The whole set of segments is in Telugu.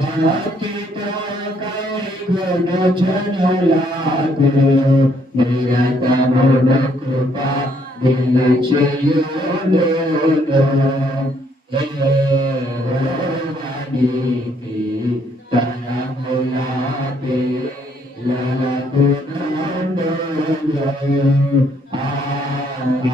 భక్తితో కైగొనుచునులాగు నిరతమును కృప నిలిచియును యెహోవానికి తనములాపే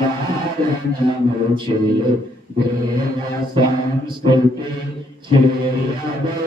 ఆరాధనము చేయు దేవ సంస్కృతి చేయవే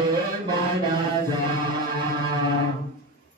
మనసా.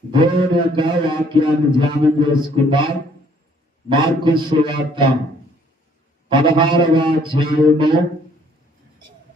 దేవుని యొక్క వాక్యాన్ని ధ్యానం చేసుకుందాం. మార్కు సువార్త 16వ అధ్యాయము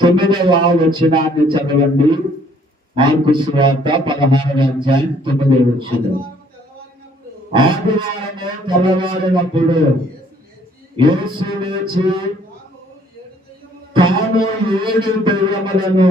9వ వచనాన్ని చదవండి. మార్కు సువార్త 16వ అధ్యాయం 9వ వచనం. ఆదివారము తెల్లవారినప్పుడు యేసు లేచి తాను 7 దెయ్యములను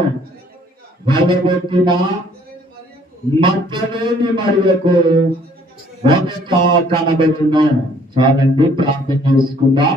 వెళ్ళగొట్టిన మగ్దలేని మరియకు మొదట కనబడును. చాలండి, ప్రార్థన చేసుకుందాం.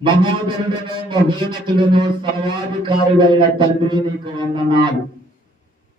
మహోదరుడను మహోన్నతులను సర్వాధికారులైన తండ్రి, నీకు వందనాలు.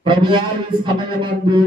ప్రభువా, ఈ సమయమందు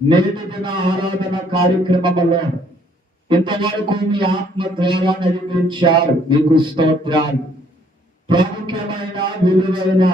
నేటి దిన ఆరాధన కార్యక్రమంలో ఇంతవరకు మీ ఆత్మ ద్వారా నడిపించారు. మీకు స్తోత్రాలు. ప్రాముఖ్యమైన, విలువైన,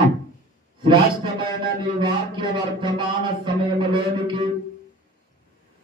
శ్రేష్టమైన నీ వాక్య వర్తమాన సమయంలోనికి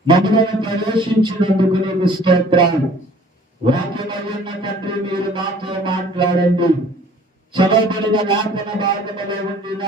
మమ్మల్ని ప్రవేశించినందుకు నీకు స్తోత్రాలు. వాక్యమయ్యున్న తండ్రి, మీరు నాతో మాట్లాడండి. చదవబడిన లేఖన భాగములో ఉండిన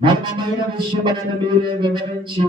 మర్మమైన విషయములను మీరే వివరించి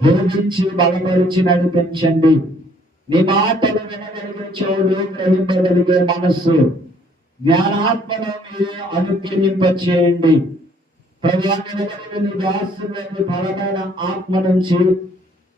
బోధించి బలపరిచి నడిపించండి. నీ మాటలు వినగలిగే చెవులు, గ్రహింపగలిగే మనస్సు, జ్ఞానాత్మను మీరే అనుగ్రహింపచేయండి. ప్రయాణగలిగిన నీ దాసుని బలమైన ఆత్మ నుంచి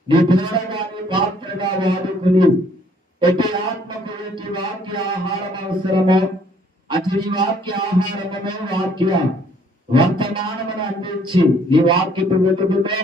నీ బోధగాని పాత్రగా వాడుకుని ఎట్టి ఆత్మకు ఎట్టి వాక్య ఆహారం అవసరమో అతి నీ వాక్య ఆహారమును వాక్య వర్తమానమును అందించి నీ వాక్యపు వెలుగులో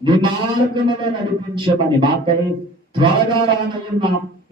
నీ మార్గములో నడిపించమని మాకై త్వరగా రానయ్యున్న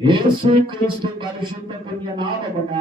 యేసు క్రీస్తు పరిశుద్ధ పుణ్య నామమున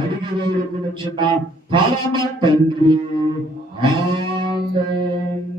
అడిగి వేడుకొనుచున్న పరమ తండ్రి, ఆమేన్.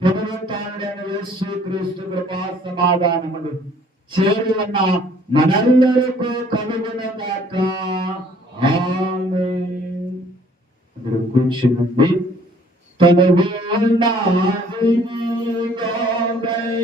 పునరుత్థానుడైన యేసు క్రీస్తు కృపా సమాధానములు చేరి ఉన్న మనందరకు కలుగునుగాక. ఆమేన్. అందరూ కూర్చునండి. తనవు నాది గోగై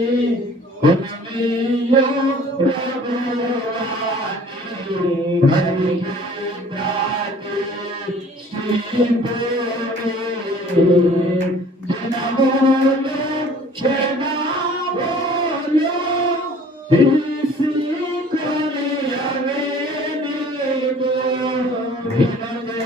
ఉన్నియో ప్రభువాని హరికి దాతి శ్రీపోని జనమోలు క్షణావోలు తీసి కొనియవే నీవు వినదే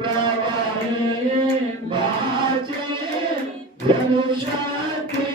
ప్రవాహి బాచే జనుషాతి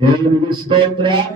దేవునికి స్తోత్రం.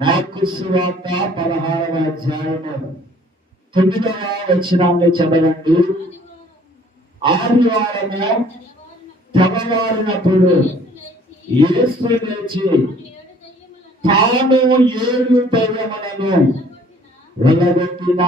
మార్కు సువార్త 16వ అధ్యాయము 9వ వచనాన్ని చదవండి. ఆదివారము తెల్లవారినప్పుడు యేసు లేచి తాను 7 దెయ్యములను వెళ్ళగొట్టిన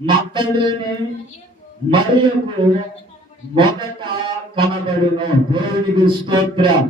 మగ్దలేని మరియకు మొదట కనబడును. దేవునికి స్తోత్రం.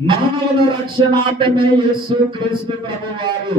మానవుల రక్షణార్థమే యేసు క్రీస్తు ప్రభువారు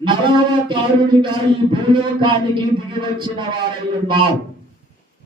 నరావతారుడిగా ఈ భూలోకానికి దిగి వచ్చిన వారై ఉన్నారు.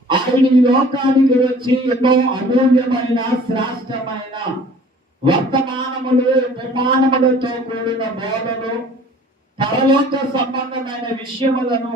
ఆయన ఈ లోకానికి వచ్చి ఎన్నో అమూల్యమైన, శ్రేష్టమైన వర్తమానములు, ఉపమానములతో కూడిన బోధలు, పరలోక సంబంధమైన విషయములను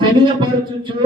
తెలియపరచుచు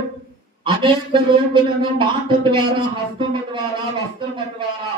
అనేక రోగులను మాట ద్వారా, హస్తము ద్వారా, వస్త్రము ద్వారా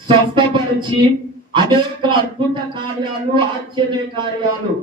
స్వస్థపరిచి అనేక అద్భుత కార్యాలు, ఆశ్చర్య కార్యాలు,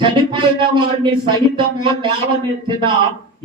చనిపోయిన వారిని సహితము లేవనెత్తిన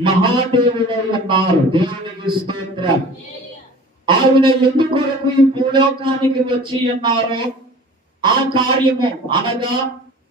మహాదేవుడై ఉన్నారు. దేవునికి స్తోత్రం. ఆయన ఎందుకొరకు ఈ భూలోకానికి వచ్చి ఉన్నారో ఆ కార్యము అనగా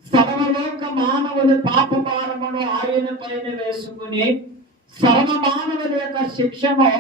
సర్వలోక మానవుల పాప భారమును ఆయన పైన వేసుకుని సర్వ మానవుల యొక్క శిక్షను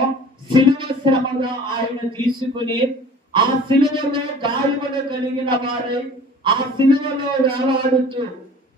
శిలువ శ్రమగా ఆయన తీసుకుని ఆ శిలువలో గాయములు కలిగిన వారై ఆ శిలువలో వేలాడుతూ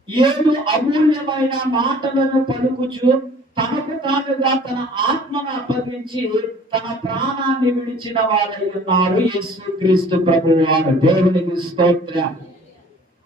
7 అమూల్యమైన మాటలను పలుకుచు తనకు తానుగా తన ఆత్మను అప్పగించి తన ప్రాణాన్ని విడిచిన వారై ఉన్నారు యేసుక్రీస్తు ప్రభువారు. దేవునికి స్తోత్రం.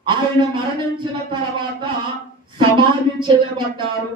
ఆయన మరణించిన తర్వాత సమాధి చేయబడ్డారు.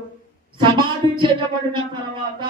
సమాధి చేయబడిన తర్వాత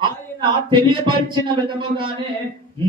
ఆయన తెలియపరిచిన విధముగానే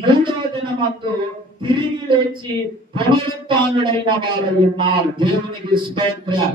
3వ దినమందు తిరిగి లేచి పునరుత్థానుడైన వారై ఉన్నారు. దేవునికి స్తోత్రం.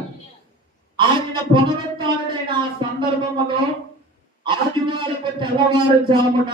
ఆయన పునరుత్థానుడైన ఆ సందర్భములో ఆదివారపు తెల్లవారుజామున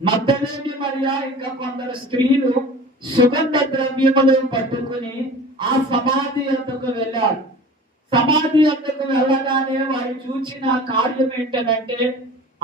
మగ్దలేని మరియా ఇంకా కొందరు స్త్రీలు సుగంధ ద్రవ్యములు పట్టుకుని ఆ సమాధి వద్దకు వెళ్ళారు. సమాధి వద్దకు వెళ్ళగానే వారు చూసిన కార్యం ఏంటంటే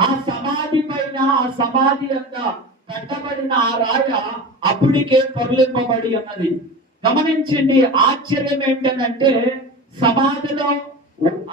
ఆ సమాధి పైన ఆ సమాధి యొక్క పెట్టబడిన ఆ రాయ అప్పటికే పొరలింపబడి ఉన్నది. గమనించండి, ఆశ్చర్యం ఏంటంటే సమాధిలో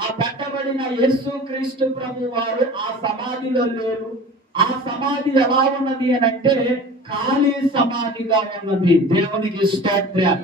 ఆ పెట్టబడిన యేసుక్రీస్తు ప్రభు వారు ఆ సమాధిలో లేరు. ఆ సమాధి ఎలా ఉన్నది అని అంటే ఖాళీ సమాధిగా ఉన్నది. దేవునికి స్తోత్రం.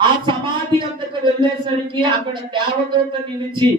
ఆ సమాధి వద్దకు వెళ్ళేసరికి అక్కడ దేవదూత నిలిచి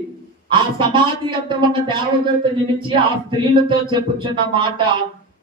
ఆ సమాధి వద్ద ఉన్న దేవదూత నిలిచి ఆ స్త్రీలతో చెప్పుచున్న మాట,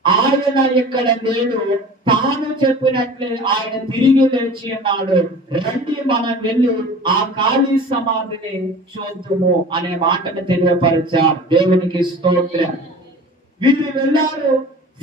ఆయన ఇక్కడ లేడు, తాను చెప్పినట్లే ఆయన తిరిగి లేచి ఉన్నాడు, రండి మనం వెళ్ళి ఆ ఖాళీ సమాధిని చూద్దాము అనే మాటను తెలియపరిచారు. దేవునికి స్తోత్రం. వీళ్ళు వెళ్ళారు,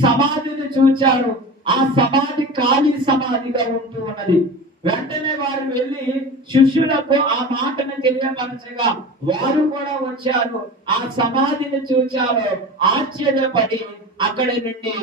సమాధిని చూచారు. ఆ సమాధి ఖాళీ సమాధిగా ఉంటూ ఉన్నది. వెంటనే వారు వెళ్ళి శిష్యులకు ఆ మాటను తెలియపరచగా వారు కూడా వచ్చారు. ఆ సమాధిని చూచారు, ఆశ్చర్యపడి అక్కడి నుండి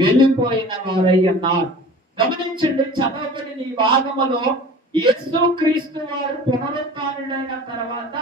వెళ్ళిపోయిన వారై ఉన్నారు. గమనించండి, చదవబడిన ఈ భాగములో యేసుక్రీస్తు వారు పునరుత్థానుడైన తర్వాత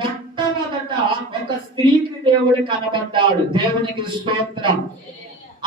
మొట్టమొదట ఒక స్త్రీకి దేవుడు కనబడ్డాడు. దేవునికి స్తోత్రం.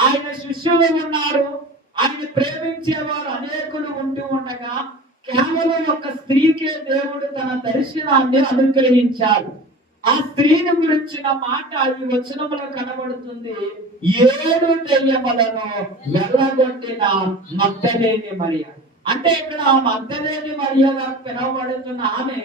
ఆయన శిష్యులు ఉన్నారు, ఆయన ప్రేమించేవారు అనేకులు ఉంటూ ఉండగా కేవలం ఒక స్త్రీకే దేవుడు తన దర్శనాన్ని అనుగ్రహించాడు. ఆ స్త్రీని గురించిన మాట ఈ వచనంలో కనబడుతుంది. 7 దెయ్యములను వెళ్ళగొట్టిన మగ్దలేని మరియ. అంటే ఇక్కడ ఆ మగ్దలేని మరియగా పిలువబడుతున్న ఆమె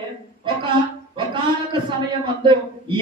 ఒకానొక సమయమందు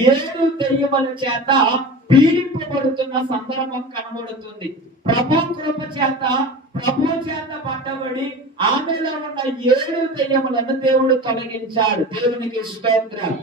7 దెయ్యముల చేత పీడింపబడుతున్న సందర్భం కనబడుతుంది. ప్రభు కృప చేత పట్టబడి ఆమెలో ఉన్న 7 దెయ్యములను దేవుడు తొలగించాడు. దేవునికి స్తోత్రం.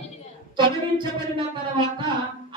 తొలగించబడిన తర్వాత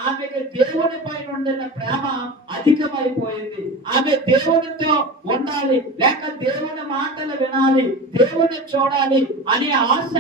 ఆమెకు దేవుని పైన ఉండిన ప్రేమ అధికమైపోయింది. ఆమె దేవునితో ఉండాలి, లేక దేవుని మాటలు వినాలి, దేవుని చూడాలి అనే ఆశ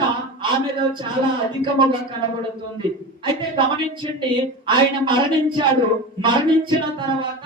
ఆమెలో చాలా అధికముగా కనబడుతుంది. అయితే గమనించండి, ఆయన మరణించాడు. మరణించిన తర్వాత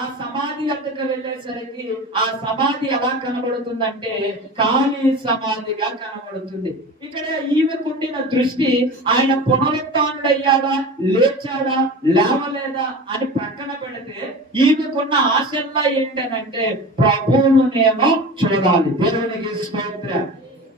ఆ సమాధి వద్దకు వెళ్ళేసరికి ఆ సమాధి ఎలా కనబడుతుందంటే ఖాళీ సమాధిగా కనబడుతుంది. ఇక్కడ ఈమెకుండిన దృష్టి ఆయన పునరుత్థానుడయ్యాడా, లేచాడా, లేవలేదా అని ప్రక్కన పెడితే ఈమెకున్న ఆశల్లా ఏంటనంటే ప్రభువునేమో చూడాలి. దేవునికి స్తోత్రం.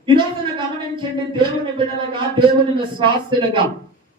ఈ రోజున గమనించండి, దేవుని బిడ్డలుగా, దేవుని విశ్వాసులుగా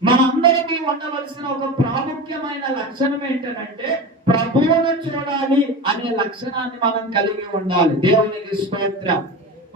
మనందరికీ ఉండవలసిన ఒక ప్రాముఖ్యమైన లక్షణం ఏంటంటే ప్రభువును చూడాలి అనే లక్షణాన్ని మనం కలిగి ఉండాలి. దేవునికి స్తోత్రం.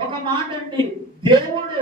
ఒక మాట అండి, దేవుడు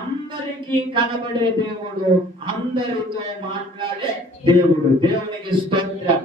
అందరికీ కనబడే దేవుడు, అందరితో మాట్లాడే దేవుడు. దేవునికి స్తోత్రం.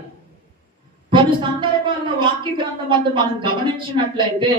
పలు సందర్భాల్లో వాక్య గ్రంథం అందు మనం గమనించినట్లయితే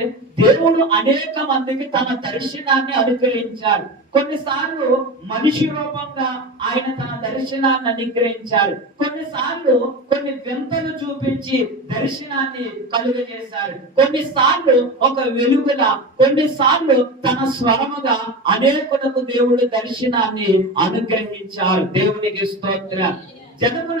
దేవుడు అనేక మందికి తన దర్శనాన్ని అనుగ్రహించాడు. కొన్నిసార్లు మనిషి రూపంగా ఆయన తన దర్శనాన్ని అనుగ్రహించాడు. కొన్నిసార్లు కొన్ని వింతలు చూపించి దర్శనాన్ని కలుగజేశాడు. కొన్నిసార్లు ఒక వెలుగులా, కొన్నిసార్లు తన స్వరముగా అనేకులకు దేవుడు దర్శనాన్ని అనుగ్రహించాడు. దేవునికి స్తోత్రం. జనకుల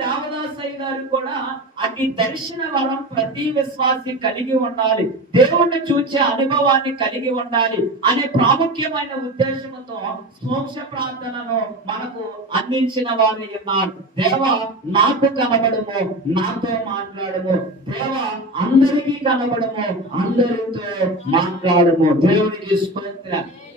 దేవదాసయ్య గారు కూడా అటు దర్శన వరం ప్రతి విశ్వాసి కలిగి ఉండాలి, దేవుణ్ణి చూచే అనుభవాన్ని కలిగి ఉండాలి అనే ప్రాముఖ్యమైన ఉద్దేశంతో మోక్ష ప్రార్థనను మనకు అందించిన వారు ఉన్నారు. దేవా నాకు కనబడము, నాతో మాట్లాడము, దేవా అందరికీ కనబడము, అందరితో మాట్లాడము. దేవునికి స్తోత్రం.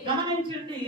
గమనించండి,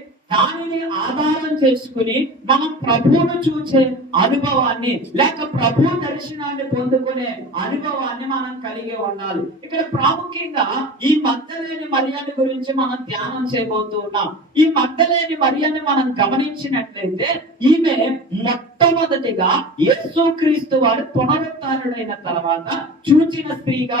దానిని ఆధారం చేసుకుని మనం ప్రభువును చూసే అనుభవాన్ని లేక ప్రభు దర్శనాన్ని పొందుకునే అనుభవాన్ని మనం కలిగి ఉండాలి. ఇక్కడ ప్రాముఖ్యంగా ఈ మగ్దలేని మరియని గురించి మనం ధ్యానం చేయబోతూ ఉన్నాం. ఈ మగ్దలేని మరియని మనం గమనించినట్లయితే ఈమె మొట్టమొదటిగా యేసుక్రీస్తు వారు పునరుత్థానుడైన తర్వాత చూచిన స్త్రీగా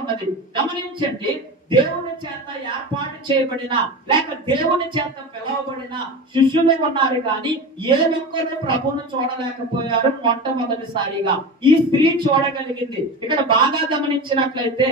ఉన్నది. గమనించండి, దేవుని చేత ఏర్పాటు చేయబడిన లేక దేవుని చేత పిలవబడిన శిష్యులు ఉన్నారు, కానీ ఏ ఒక్కరు ప్రభువును చూడలేకపోయారు. మొట్టమొదటిసారిగా ఈ స్త్రీ చూడగలిగింది. ఇక్కడ బాగా గమనించినట్లయితే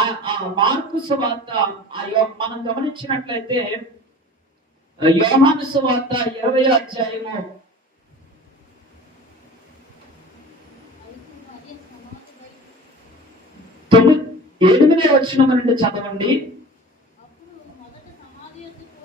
ఆ మార్కు సువార్త మనం గమనించినట్లయితే యోహాను సువార్త 20వ అధ్యాయము 8వ వచనం నుండి చదవండి.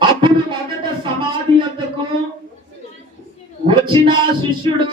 అప్పుడు మొదట సమాధి వద్దకు వచ్చిన శిష్యుడు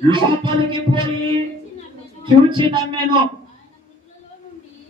లోపలికి పోయి చూచి నమ్మెను.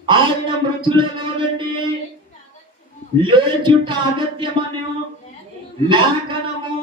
ఆయన మృతులలో నుండి లేచుట అగత్యమను లేఖనము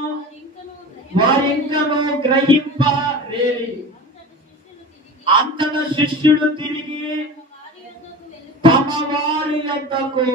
వారింకను గ్రహింపలేరి. అంతట శిష్యుడు తిరిగి తమ వారి యొద్దకు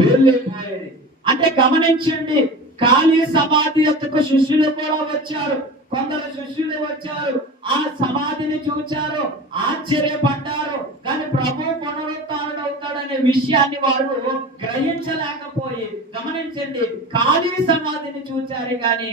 వెళ్ళిపోయాడు. అంటే గమనించండి, ఖాళీ సమాధి యొద్దకు శిష్యులు కూడా వచ్చారు. కొందరు శిష్యులు వచ్చారు, ఆ సమాధిని చూచారు, ఆశ్చర్యపడ్డారు. కానీ ప్రభు పునరుత్థానుడవుతాడనే విషయాన్ని వారు గ్రహించలేకపోయి, గమనించండి, ఖాళీ సమాధిని చూచారు కానీ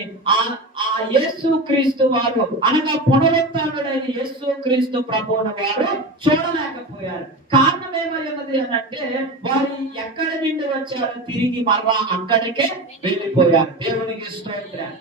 ఆ యేసుక్రీస్తు వారు అనగా పునరుత్థానుడైన యేసుక్రీస్తు ప్రభువును వారు చూడలేకపోయారు. కారణం ఏమైనది అని అంటే, వారు ఎక్కడి నుండి వచ్చారో తిరిగి మరలా అక్కడికే వెళ్ళిపోయారు. దేవునికి స్తోత్రం.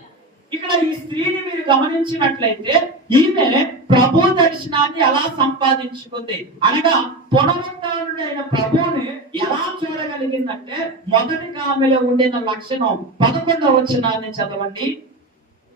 ఇక్కడ ఈ స్త్రీని మీరు గమనించినట్లయితే ఈమె ప్రభు దర్శనాన్ని ఎలా సంపాదించుకుంది అనగా పునరుత్థానుడైన ప్రభువుని ఎలా చూడగలిగిందంటే, మొదటిగా ఆమెలో ఉండిన లక్షణం 11వ వచనాన్ని చదవండి.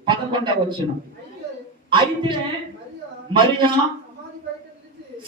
11వ వచనం. అయితే మరియా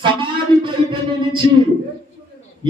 సమాధి బయట నిలిచి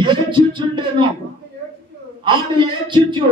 ఏడ్చుచుండెను. ఆమె ఏడ్చుచు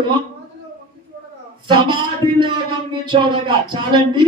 సమాధిలో వంగి చూడగా. చాలండి,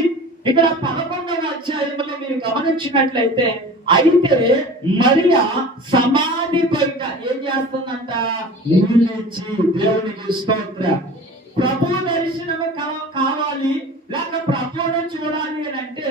ఇక్కడ 11వ అధ్యాయంలో మీరు గమనించినట్లయితే, అయితే మరియా సమాధి బయట ఏం చేస్తుందంట? నిలిచి. దేవునికి స్తోత్రం. ప్రభు దర్శనము కావాలి లేక ప్రభువును చూడాలి అని అంటే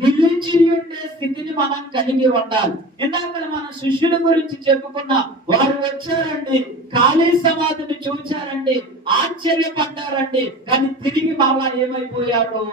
నిలిచి ఉండే స్థితిని మనం కలిగి ఉండాలి. ఇందాక మన శిష్యుల గురించి చెప్పుకున్నాం. వారు వచ్చారండి, ఖాళీ సమాధిని చూచారండి, ఆశ్చర్యపడ్డారండి, కానీ తిరిగి మరలా ఏమైపోయారు?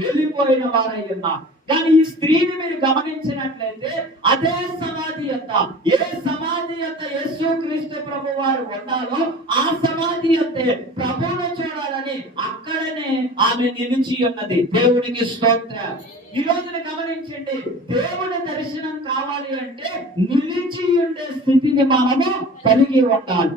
వెళ్ళిపోయిన వారై ఉన్నారు. కానీ ఈ స్త్రీని మీరు గమనించినట్లయితే అదే సమాధి యొక్క ఏ సమాధి యొక్క యేసుక్రీస్తు ప్రభు వారు ఉన్నారో ఆ సమాధి యొక్క ప్రభువును చూడాలని అక్కడనే ఆమె నిలిచి ఉన్నది. దేవునికి స్తోత్రం. ఈ రోజున గమనించండి, దేవుని దర్శనం కావాలి అంటే నిలిచి ఉండే స్థితిని మనము కలిగి ఉండాలి.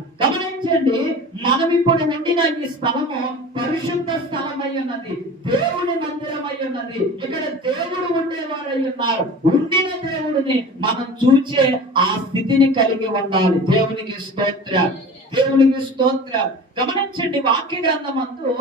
గమనించండి, మనం ఇప్పుడు ఉండిన ఈ స్థలము పరిశుద్ధ స్థలమై ఉన్నది, దేవుని మందిరమై ఉన్నది. ఇక్కడ దేవుడు ఉండేవారై ఉన్నారు. ఉండిన దేవుడిని మనం చూచే ఆ స్థితిని కలిగి ఉండాలి. దేవునికి స్తోత్రం. దేవునికి స్తోత్రం. గమనించండి, వాక్య గ్రంథమందు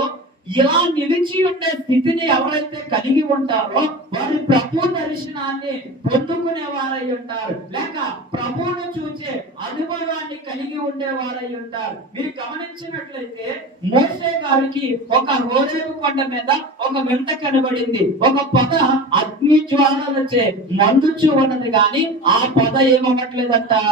ఇలా నిలిచి ఉండే స్థితిని ఎవరైతే కలిగి ఉంటారో వారి ప్రభు దర్శనాన్ని పొందుకునే వారై ఉంటారు, లేక ప్రభువును చూచే అనుభవాన్ని కలిగి ఉండేవారై ఉంటారు. మీరు గమనించినట్లయితే మోషే గారికి ఒక హోరేబు కొండ మీద ఒక వింత కనబడింది. ఒక పొద అగ్ని జ్వాలలచే మండుచు ఉన్నది, కానీ ఆ పొద ఏమవ్వట్లేదంట,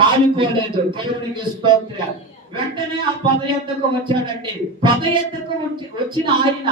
కాలిపోలేదు. దేవునికి స్తోత్రం. వెంటనే ఆ పొద ఎద్దుకు వచ్చాడండి. పొద ఎద్దుకు వచ్చిన ఆయన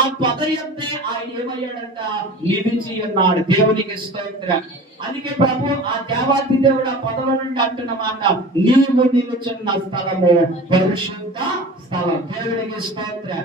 ఆ పొద ఎద్దే ఆయన ఏమయ్యాడంట, నిలిచి ఉన్నాడు. దేవునికి స్తోత్రం. అందుకే ప్రభు ఆ దేవాది దేవుడు ఆ పొదల నుండి అంటున్నమాట, నీవు నిలుచున్న స్థలము పరిశుద్ధ స్థలం. దేవునికి స్తోత్రం.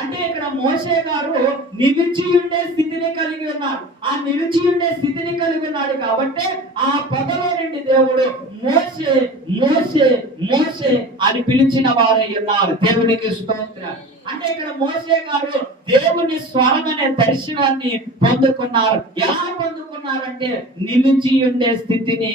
అంటే ఇక్కడ మోషే గారు నిలిచి ఉండే స్థితిని కలిగి ఉన్నారు. ఆ నిలిచి ఉండే స్థితిని కలిగి ఉన్నాడు కాబట్టి ఆ పొదలో నుండి దేవుడు మోషే మోషే మోషే అని పిలిచిన వారై ఉన్నారు. దేవునికి స్తోత్రం. అంటే ఇక్కడ మోషే గారు దేవుని స్వరం అనే దర్శనాన్ని పొందుకున్నారు. ఎలా పొందుకున్నారంటే నిలిచి ఉండే స్థితిని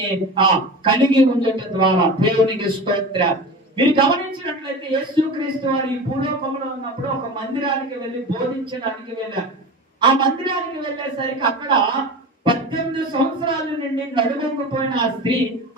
కలిగి ఉండటం ద్వారా. దేవునికి స్తోత్రం. మీరు గమనించినట్లయితే యేసుక్రీస్తు వారు ఈ భూలోకంలో ఉన్నప్పుడు ఒక మందిరానికి వెళ్ళి బోధించడానికి వెళ్ళారు. ఆ మందిరానికి వెళ్ళేసరికి అక్కడ 18 సంవత్సరాల నుండి నడుమొంగిపోయిన ఆ స్త్రీ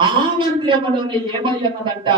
ఆ మందిరంలోనే ఏమై ఉన్నదంట,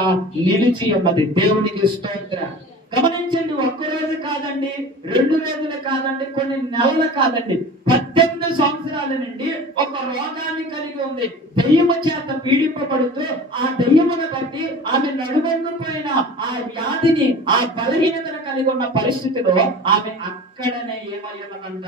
నిలిచి ఉన్నది. దేవునికి స్తోత్రం. గమనించండి, ఒక్క రోజు కాదండి, 2 రోజులు కాదండి, కొన్ని నెలలు కాదండి, 18 సంవత్సరాల నుండి ఒక రోగాన్ని కలిగి ఉంది. దెయ్యము చేత పీడింపబడుతూ ఆ దెయ్యమును బట్టి ఆమె నడుమొంగిపోయిన ఆ వ్యాధిని, ఆ బలహీనతను కలిగి ఉన్న పరిస్థితిలో ఆమె అక్కడనే ఏమై ఉన్నదంట,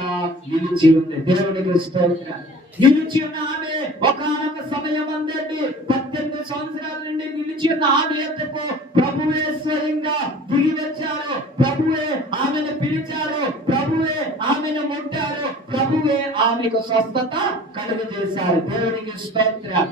నిలిచి ఉంది. దేవునికి స్తోత్రం. నిలిచి ఉన్న ఆమె ఒకానొక సమయం అందండి 18 సంవత్సరాల నుండి నిలిచి ఉన్న ఆమె యొద్దకు ప్రభువే స్వయంగా దిగి వచ్చారు. ప్రభువే ఆమెను పిలిచారు. ప్రభువే ఆమెను ముట్టారు. ప్రభువే ఆమెకు స్వస్థత కలుగజేశారు. దేవునికి స్తోత్రం.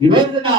ఈ రోజున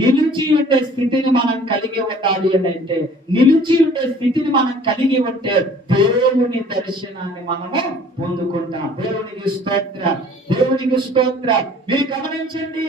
నిలిచి ఉండే స్థితిని మనం కలిగి ఉండాలి అని అంటే, నిలిచి ఉండే స్థితిని మనం కలిగి ఉంటే దేవుని దర్శనాన్ని మనము పొందుకుంటాం. దేవునికి స్తోత్రం. దేవునికి స్తోత్రం. మీరు గమనించండి,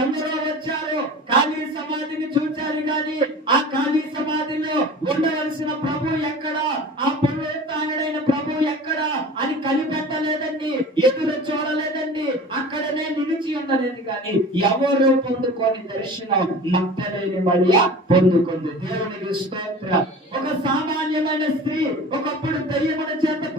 ఎందరో వచ్చారు, ఖాళీ సమాధిని చూచారు, కానీ ఆ ఖాళీ సమాధిలో ఉండవలసిన ప్రభు ఎక్కడ, ఆ పునరుత్థానుడైన ప్రభు ఎక్కడ అని కనిపెట్టలేదండి, ఎదురు చూడలేదండి, అక్కడనే నిలిచి ఉండలేదు. కానీ ఎవరు పొందుకొని దర్శనం మగ్దలేని మరియ పొందుకుంది. దేవునికి స్తోత్రం. ఒక సామాన్యమైన స్త్రీ, ఒకప్పుడు దయ్యముల చేత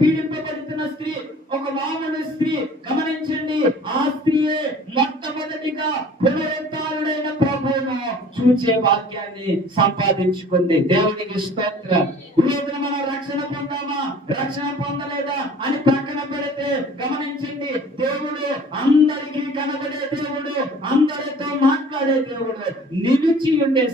పీడింపబడుతున్న స్త్రీ, ఒక మామూలు స్త్రీ. గమనించండి, ఆ స్త్రీయే మొట్టమొదటిగా పునరుత్థానుడైన ప్రభువును చూచే భాగ్యాన్ని సంపాదించుకుంది. దేవునికి స్తోత్రం. ఈ రోజున మనం రక్షణ పొందామా, రక్షణ పొందలేదా అని ప్రక్కన పెడితే, గమనించండి, దేవుడు అందరికీ కనబడే దేవుడు, అందరితో మాట్లాడే దేవుడు. నిలిచి ఉండే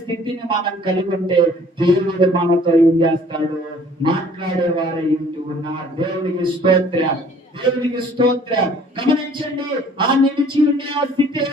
స్థితిని మనం కలిగి ఉంటే దేవుడు మనతో ఏం చేస్తాడు, మాట్లాడేవారే ఇంటూ ఉన్నారు. దేవునికి స్తోత్రం. దేవునికి స్తోత్రం. గమనించండి, ఆ నిలిచి ఉండే ఆ స్థితి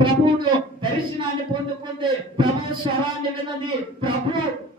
ప్రభువును దర్శనాన్ని పొందుకుంది, ప్రభు స్వరాన్ని విన్నది, ప్రభు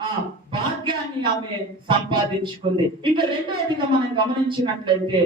ఆ భాగ్యాన్ని ఆమె సంపాదించుకుంది. ఇక రెండవదిగా మనం గమనించినట్లయితే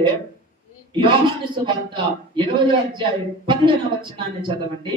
యోహాను సువార్త 20వ అధ్యాయం 15వ వచనాన్ని చదవండి.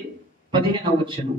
15వ వచనం.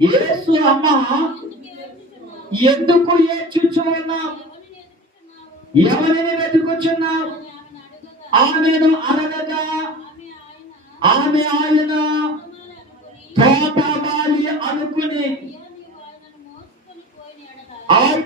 యేసు అమ్మ ఎందుకు ఏడ్చుచున్నావు, ఎవరిని వెతుకుచున్నావు? ఆమెను అడగగా ఆమె ఆయన తోటమాలి అనుకుని,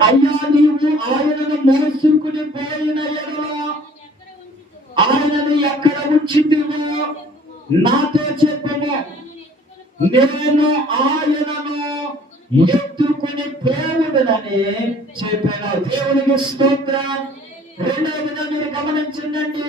అయ్యా నీవు ఆయనను మోసుకుని పోయిన ఎడల ఆయనను ఎక్కడ ఉంచితివో నాతో చెప్పము, నేను ఆయనను ఎత్తుకుని పోవుడనని చెప్పాను. దేవునికి స్తోత్రం. రెండవదిగా మీరు గమనించండి,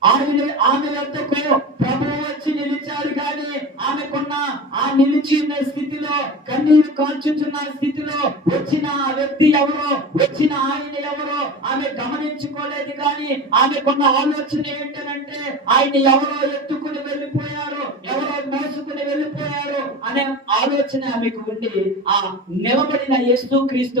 ఆమె యొద్దకు ప్రభువు వచ్చి నిలిచారు, కానీ ఆమెకున్న ఆ నిలిచి ఉన్న స్థితిలో, కన్నీరు కాల్చుతున్న స్థితిలో వచ్చిన ఆ వ్యక్తి ఎవరో, వచ్చిన ఆయన ఎవరో ఆమె గమనించుకోలేదు. కానీ ఆమెకున్న ఆలోచన ఏంటంటే, ఆయన ఎవరో ఎత్తుకుని వెళ్ళిపోయారు, ఎవరో మోసుకుని వెళ్ళిపోయారు అనే ఆలోచన ఆమెకు ఉండి, ఆ నిలబడిన యేసుక్రీస్తు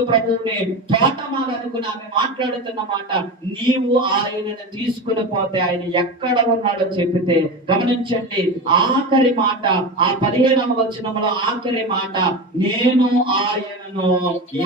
ప్రభువుని తోటమాలనుకుని ఆమె మాట్లాడుతున్న మాట, నీవు ఆయనను తీసుకుని పోతే ఆయన ఎక్కడ ఉన్నాడో చెప్పితే, గమనించండి, ఆఖరి మాట, ఆ 15వ వచనంలో ఆఖరి మాట, నేను ఆయనను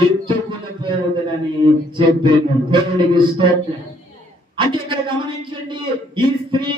ఎత్తుకుని పోవదునని చెప్పాను. దేవునికి స్తోత్రం. అంటే ఇక్కడ గమనించండి, ఈ స్త్రీ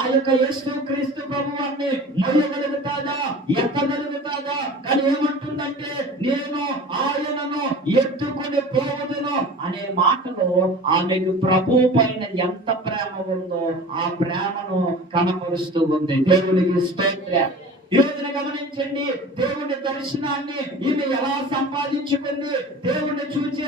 ఆ యొక్క యేసుక్రీస్తు ప్రభువుని మొయ్యగలుగుతాదా, ఎక్కగలుగుతాదా? కానీ ఏమంటుందంటే, నేను ఆయనను ఎత్తుకుని పోవదును అనే మాటలో ఆమెకు ప్రభు పైన ఎంత ప్రేమ ఉందో ఆ ప్రేమను కనపరుస్తూ ఉంది. దేవునికి స్తోత్రం. ఈ రోజున గమనించండి, దేవుని దర్శనాన్ని ఈమె ఎలా సంపాదించుకుంది, దేవుణ్ణి చూసే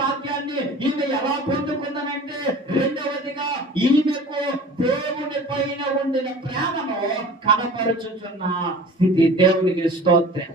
భాగ్యాన్ని ఈమె ఎలా పొందుకుందనంటే, రెండవదిగా ఈమెకు దేవుని పైన ఉండిన ప్రేమను కనపరుచుచున్న స్థితి. దేవునికి స్తోత్రం.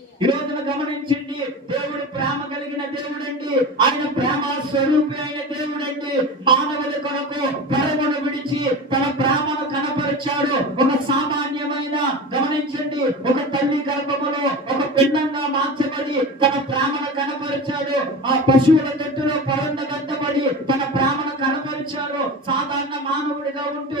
ఈ రోజున గమనించండి, దేవుడు ప్రేమ కలిగిన దేవుడండి, ఆయన ప్రేమ స్వరూపి అయిన దేవుడండి. మానవుల కొరకు పరమును విడిచి తన ప్రేమను కనపరిచాడు. ఒక సామాన్యమైన, గమనించండి, ఒక తల్లి గర్భములో ఒక పిండంగా మార్చబడి తన ప్రేమను కనపరిచాడు. ఆ పశువుల గట్టులో పరందగట్టబడి తన ప్రేమను కనపరిచాడు. సాధారణ మానవుడిగా ఉంటూ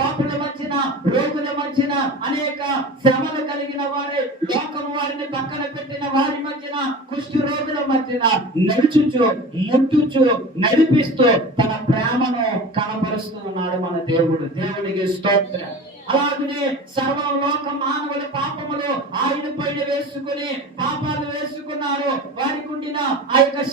పాపుల మధ్యన రోగుల మధ్యన, అనేక శ్రమలు కలిగిన వారి, లోకం వారిని పక్కన పెట్టిన వారి మధ్యన, కుష్ఠ రోగుల మధ్యన నడుచుచు, ముట్టుచు, నడిపిస్తూ తన ప్రేమను కనపరుస్తూ ఉన్నాడు మన దేవుడు. దేవునికి స్తోత్రం. అలాగనే సర్వలోక మానవుల పాపములు ఆయన పైన వేసుకుని పాపాలు వేసుకున్నారు, వారికి ఉండిన ఆ యొక్క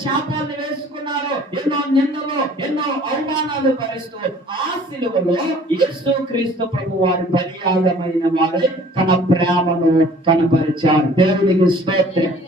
శాపాలను వేసుకున్నారు, ఎన్నో నిందలు, ఎన్నో అవమానాలు భరిస్తూ ఆ శిలువలో యేసు క్రీస్తు ప్రభు వారి బలియాగమైన వారే తన ప్రేమను కనపరిచారు. దేవునికి స్తోత్రం.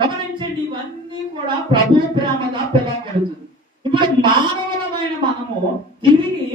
గమనించండి, ఇవన్నీ కూడా ప్రభు ప్రేమగా పిలవబడుతుంది. ఇప్పుడు మానవులమైన మనము తిరిగి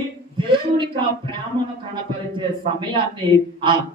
దేవునికి ఆ ప్రేమను కనపరిచే సమయాన్ని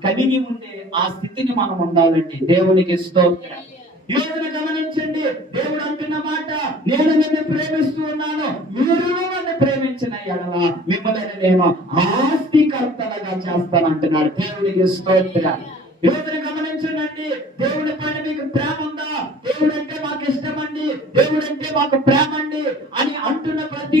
కలిగి ఉండే ఆ స్థితిని మనం ఉండాలండి. దేవునికి స్తోత్రం. ఈ రోజున గమనించండి, దేవుడు అంటున్న మాట, నేను నిన్ను ప్రేమిస్తూ ఉన్నాను, మీరు నన్ను ప్రేమించిన ఎడల మిమ్మల్ని నేను ఆస్తికర్తలుగా చేస్తానంటున్నాడు. దేవునికి స్తోత్రం. ఈ రోజున గమనించండి, దేవుడి పైన మీకు ప్రేమ ఉందా? దేవుడు అంటే మాకు ఇష్టమండి, దేవుడు అంటే మాకు ప్రేమ అండి అని అంటున్న ప్రతి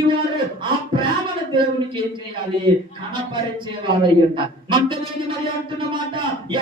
వారు ఆ ప్రేమను దేవునికి ఏం చేయాలి? కనపరిచే వారై ఉంటారు. మగ్దలేని మరి అంటున్న మాట,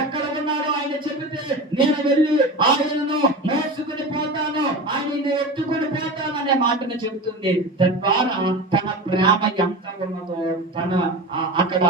ఎక్కడ ఉన్నారో ఆయన చెబితే నేను వెళ్ళి ఆయనను మోసుకుని పోతాను, ఆయన ఎత్తుకుని పోతాను అనే మాటను చెబుతుంది. తద్వారా తన ప్రేమ ఎంత ఉన్నదో తన అక్కడ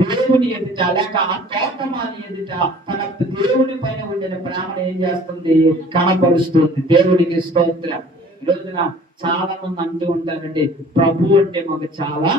దేవుని ఎదుట, లేక ఆ తోటమాని ఎదుట తన దేవుని పైన ఉండిన ప్రేమను ఏం చేస్తుంది? కనపరుస్తుంది. దేవునికి స్తోత్రం. ఈ రోజున చాలా మంది అంటూ ఉంటారండి, ప్రభు అంటే మాకు చాలా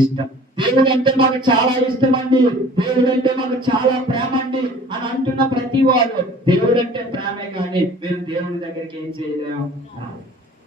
ఇష్టం, దేవుడు అంటే మాకు చాలా ఇష్టం అండి, దేవుడు అంటే మాకు చాలా ప్రేమ అండి అని అంటున్న ప్రతి వారు దేవుడు అంటే ప్రేమే కానీ మేము దేవుని దగ్గరికి ఏం చేయలేము.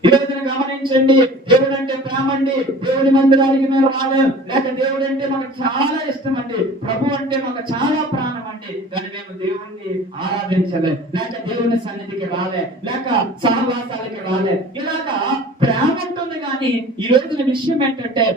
ఈ రోజున గమనించండి, దేవుడు అంటే ప్రేమ అండి, దేవుడి మందిరానికి మేము రాలేం, లేక దేవుడు అంటే మాకు చాలా ఇష్టం అండి, ప్రభు అంటే మాకు చాలా ప్రాణం అండి, కానీ మేము దేవుణ్ణి ఆరాధించలే, లేక దేవుని సన్నిధికి రాలే, లేక సహవాసాలకి రాలే. ఇలాగా ప్రేమ ఉంటుంది. కానీ ఈ రోజున విషయం ఏంటంటే,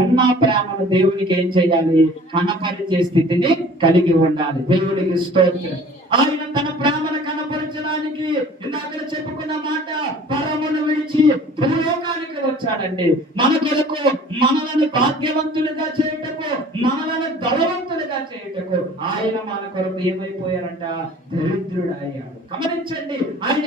ఉన్న ప్రేమను దేవునికి ఏం చేయాలి? కనపరిచే స్థితిని కలిగి ఉండాలి. దేవునికి స్తోత్రం. ఆయన తన ప్రేమను కనపరచడానికి ఇందాక చెప్పుకున్న మాట, పరమును విడిచి భూలోకానికి వచ్చాడండి. మన కొరకు, మనలను భాగ్యవంతులుగా చేయుటకు, మనలను ధనవంతులుగా చేయుటకు ఆయన మన కొరకు ఏమైపోయారంట? దరిద్రుడు అయ్యాడు. గమనించండి, ఆయన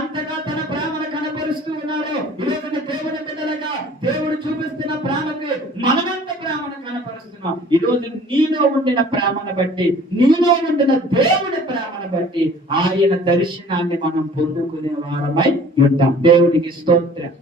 ఎంతగా తన ప్రేమను కనపరుస్తూ ఉన్నారో. ఈ రోజున దేవుడి బిడ్డలుగా దేవుడు చూపిస్తున్న ప్రేమకి మనమంత ప్రేమను కనపరుస్తున్నాం. ఈ రోజు నీలో ఉండిన ప్రేమను బట్టి, నీలో ఉండిన దేవుడి ప్రేమను బట్టి ఆయన దర్శనాన్ని మనం పొందుకునే వారమై ఉంటాం. దేవుడికి స్తోత్రం.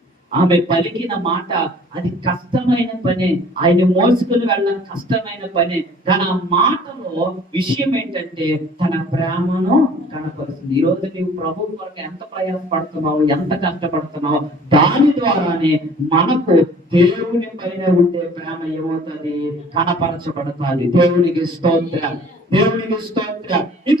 ఆమె పలికిన మాట అది కష్టమైన పని, ఆయన మోసుకుని వెళ్ళడం కష్టమైన పని, కానీ ఆ మాటలో విషయం ఏంటంటే తన ప్రేమను కనపరుస్తుంది. ఈ రోజు నీవు ప్రభు కొరకు ఎంత ప్రయాసపడుతున్నావు, ఎంత కష్టపడుతున్నావు, దాని ద్వారానే మనకు దేవుని పైన ఉండే ప్రేమ ఏమవుతుంది? కనపరచబడుతుంది. దేవునికి స్తోత్రం. దేవునికి స్తోత్రం. ఇక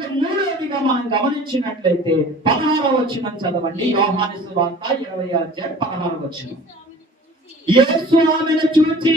మూడవదిగా మనం గమనించినట్లయితే 16వ వచనం చదవండి. యోహాను సువార్త 20:16. యేసు ఆమెను చూచి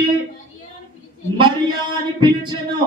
మరియా అని పిలిచెను.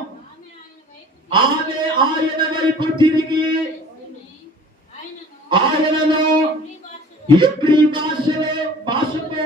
ఆమె ఆయన వైపు తిరిగి ఆయనను హెబ్రీ భాషతో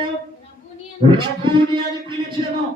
రబ్బూని అని పిలిచెను.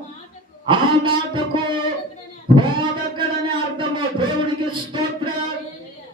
ఆ మాటకు బోధకుడని అర్థము. దేవునికి స్తోత్రం.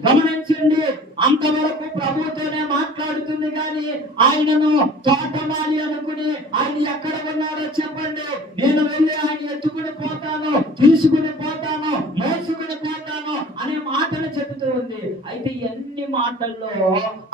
గమనించండి, అంతవరకు ప్రభుతోనే మాట్లాడుతుంది కానీ ఆయనను తోటమాలి అనుకుని ఆయన ఎక్కడ ఉన్నాడో చెప్పండి, నేను వెళ్ళి ఆయన ఎత్తుకుని పోతాను, తీసుకుని పోతాను, మోసుకుని పోతాను అనే మాటలు చెబుతూ ఉంది. అయితే ఎన్ని మాటల్లో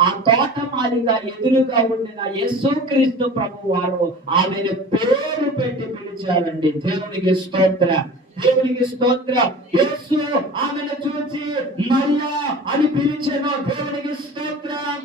ఆ తోటమాలిగా ఎదురుగా ఉండిన యేసుక్రీస్తు ప్రభు వారు ఆమెను పేరు పెట్టి పిలిచారండి. దేవునికి స్తోత్రం. దేవునికి స్తోత్రం. యేసు ఆమెను చూచి మరియా అని పిలిచెను. దేవునికి స్తోత్రం.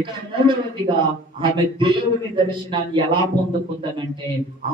ఇక్కడ మూడవదిగా ఆమె దేవుని దర్శనాన్ని ఎలా పొందుకుందనంటే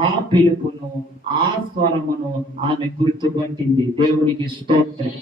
ఆ పిలుపును, ఆ స్వరమును ఆమె గుర్తుపట్టింది. దేవునికి స్తోత్రం.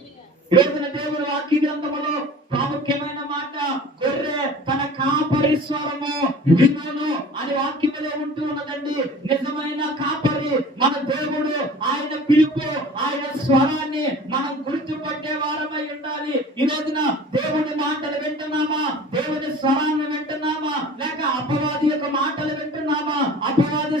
ఈ రోజున దేవుని వాక్య గ్రంథములో ప్రాముఖ్యమైన మాట, గొర్రె తన కాపరి స్వరము వినును అని వాక్యములో ఉంటూ ఉన్నదండి. నిజమైన కాపరి మన దేవుడు. ఆయన పిలుపు, ఆయన స్వరాన్ని మనం గుర్తుపట్టే వారమై ఉండాలి. ఈ రోజున దేవుని మాటలు వింటున్నామా, దేవుని స్వరాన్ని వింటున్నామా, లేక అపవాది యొక్క మాటలు వింటున్నామా, అపవాది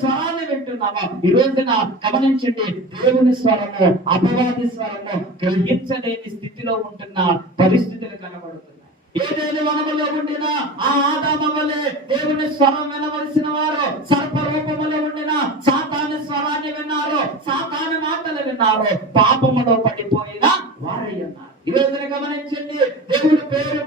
స్వరాన్ని వింటున్నామా? ఈ రోజున గమనించండి, దేవుని స్వరము అపవాది స్వరము గ్రహించలేని స్థితిలో ఉంటున్న పరిస్థితులు కనబడుతున్నాయి. ఏదైనా వనములో ఉండిన ఆ ఆదాము వలె దేవుని స్వరం వినవలసిన వారు సర్ప రూపములో ఉండిన సాతాను స్వరాన్ని విన్నారు, సాతాను మాటలు విన్నారు, పాపములో పడిపోయిన వారై ఉన్నారు. ఈ రోజున గమనించండి, దేవుడు పేరు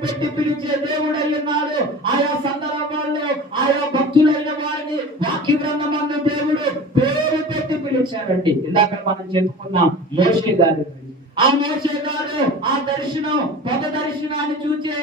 పెట్టి పిలిచే దేవుడు అయ్యున్నాడు. ఆయా సందర్భాల్లో ఆయా భక్తులైన వారిని వాక్య గ్రంథమందు దేవుడు పేరు పెట్టి పిలిచారండి. ఇందాక మనం చెప్పుకున్నాం మోషే గారి. ఆ మోషే గారు ఆ దర్శనం, పొద దర్శనాన్ని చూచే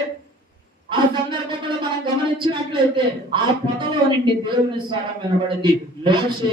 ఆ సందర్భంలో మనం గమనించినట్లయితే ఆ పొదలో నుండి దేవుని స్వరం వినబడింది. మోషే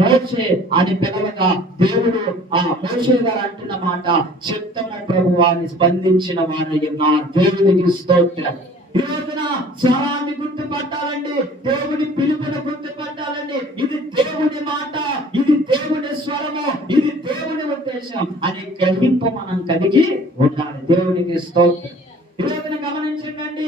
మోషే అని పిలవగా దేవుడు ఆ మోషే గారు అంటున్న మాట, చిత్తము ప్రభువా అని స్పందించిన వారయ్యన్నా. దేవునికి స్తోత్రం. ఈ రోజున స్వరాన్ని గుర్తుపట్టాలండి, దేవుని పిలుపును గుర్తుపట్టాలండి. ఇది దేవుని మాట, ఇది దేవుని స్వరము, ఇది దేవుని ఉద్దేశం అని గ్రహింపు మనం కలిగి ఉండాలి. దేవునికి స్తోత్రం. ఈ రోజున గమనించండి,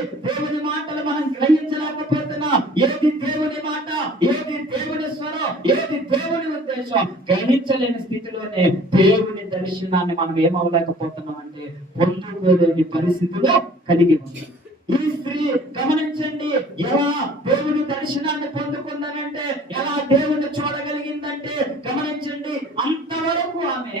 దేవుని మాటలు మనం గ్రహించలేకపోతున్నా. ఏది దేవుని మాట, ఏది దేవుని స్వరం, ఏది దేవుని ఉద్దేశం గ్రహించలేని స్థితిలోనే దేవుని దర్శనాన్ని మనం ఏమవలేకపోతున్నాం అంటే పొందుకోలేని పరిస్థితిలో కలిగి ఉన్నాం. ఈ స్త్రీ గమనించండి, ఎలా దేవుని దర్శనాన్ని పొందుకుందనంటే, ఎలా దేవుని చూడగలిగిందంటే గమనించండి, అంతవరకు ఆమె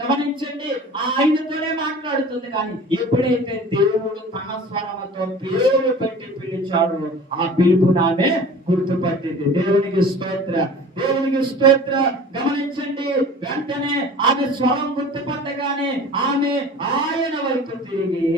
గమనించండి ఆయనతోనే మాట్లాడుతుంది. కానీ ఎప్పుడైతే దేవుడు తన స్వరముతో పేరు పెట్టి పిలిచాడు, ఆ పిలుపుని ఆమె గుర్తుపట్టింది. దేవునికి స్తోత్ర, దేవునికి స్తోత్ర. గమనించండి, వెంటనే ఆమె స్వరం గుర్తుపట్టగానే ఆమె ఆయన వైపు తిరిగి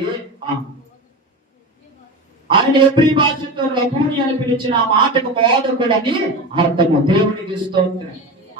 ఆయన ఎబ్రీ భాషతో రబూని అని పిలిచిన ఆ మాటకు బోధకుడని అర్థము. దేవునికి స్తోత్రం.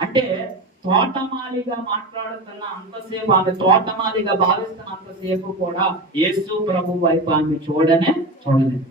అంటే తోటమాలిగా మాట్లాడుతున్న అంతసేపు, ఆమె తోటమాలిగా భావిస్తున్న అంతసేపు కూడా యేసు ప్రభు వైపు ఆమె చూడలేదు.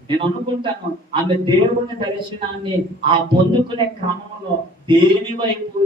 నేను అనుకుంటాను ఆమె దేవుని దర్శనాన్ని ఆ పొందుకునే క్రమంలో దేని వైపు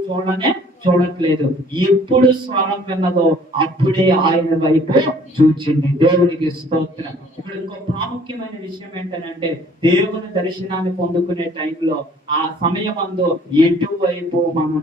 చూడట్లేదు. ఎప్పుడు స్వరం విన్నదో అప్పుడే ఆయన వైపు చూచింది. దేవునికి స్తోత్రం. ఇప్పుడు ఇంకో ప్రాముఖ్యమైన విషయం ఏంటంటే, దేవుని దర్శనాన్ని పొందుకునే టైంలో ఆ సమయమందు ఎటువైపు మనం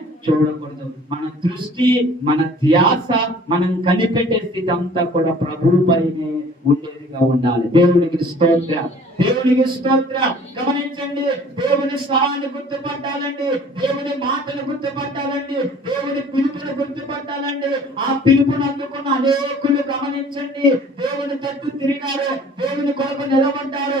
చూడకూడదు. మన దృష్టి, మన ధ్యాస, మనం కనిపెట్టే స్థితి అంతా కూడా ప్రభు పైనే ఉండేదిగా ఉండాలి. దేవునికి స్తోత్రం, దేవునికి స్తోత్రం. గమనించండి, దేవుని స్వరాన్ని గుర్తుపట్టాలండి, దేవుని మాటలు గుర్తుపట్టాలండి, దేవుని పిలుపును గుర్తుపట్టాలండి. ఆ పిలుపును అందుకున్న అనేకులు గమనించండి, దేవుని తట్టు తిరిగారు, దేవుని కొరకు నిలబడ్డారు,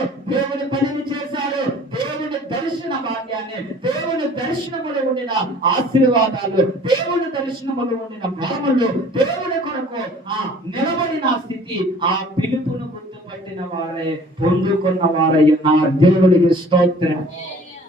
దేవుని పనిని చేశారు. దేవుని దర్శన భాగ్యాన్ని, దేవుని దర్శనములు ఉండిన ఆశీర్వాదాలు, దేవుని దర్శనములు ఉండిన వరములు, దేవుని కొరకు ఆ నిలబడిన స్థితి, ఆ పిలుపును గుర్తుపట్టిన వారే పొందుకున్న వారయ్యన్నా. దేవుడికి స్తోత్రం.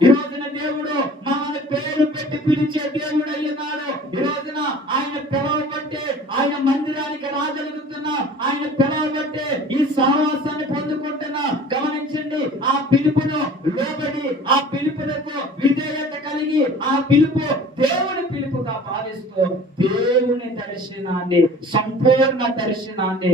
ఈ రోజున దేవుడు మనల్ని పేరు పెట్టి పిలిచే దేవుడు అయ్యున్నాడు. ఈ రోజున ఆయన పిలవబట్టే ఆయన మందిరానికి రాగలుగుతున్నా, ఆయన పిలవబట్టే ఈ సహవాసాన్ని పొందుకుంటున్నా. గమనించండి, ఆ పిలుపును లోబడి, ఆ పిలుపులకు విధేయత కలిగి, ఆ పిలుపు దేవుని పిలుపుగా భావిస్తూ దేవుని దర్శనాన్ని, సంపూర్ణ దర్శనాన్ని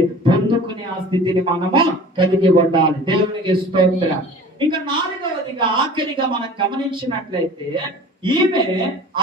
పొందుకునే ఆ స్థితిని మనము కలిగి ఉండాలి. దేవునికి స్తోత్రం. ఇంకా నాలుగవదిగా, ఆఖరిగా మనం గమనించినట్లయితే, ఈమె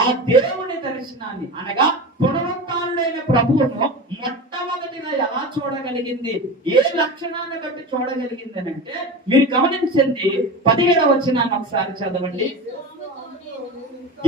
ఆ దేవుని దర్శనాన్ని అనగా పునరుత్థానుడైన ప్రభువును మొట్టమొదటిగా ఎలా చూడగలిగింది, ఏ లక్షణాన్ని బట్టి చూడగలిగింది అంటే, మీరు గమనించండి 17వ వచనాన్ని ఒకసారి చదవండి.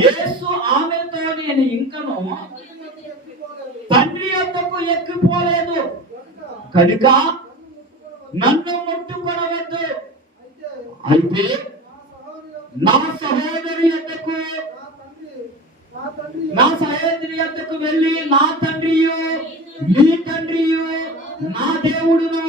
యేసు ఆమెతో, నేను ఇంకను తండ్రి యొద్దకు ఎక్కిపోలేదు కనుక నన్ను ముట్టుకొనవద్దు, అయితే నా సహోదరి యొద్దకు వెళ్ళి నా తండ్రియు మీ తండ్రియు నా దేవుడును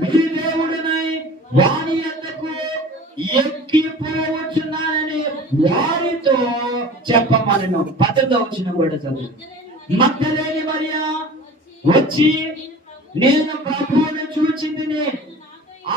మీ దేవుడునై వారి యొద్దకు ఎక్కిపోవచ్చున్నానని వారితో చెప్పమనెను. 18వ వచనం కూడా చదువు. మగ్దలేని మరియా వచ్చి, నేను ప్రభువును చూచితిని,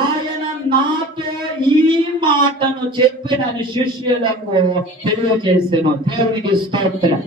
ఆయన నాతో ఈ మాటను చెప్పినని శిష్యులకు తెలియజేసాను. దేవునికి స్తోత్రం.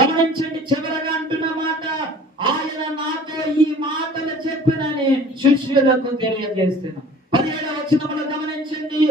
గమనించండి, చివరగా అంటున్న మాట, ఆయన నాతో ఈ మాటలు చెప్పినని శిష్యులకు తెలియజేస్తున్నాం. 17వ వచనంలో గమనించండి,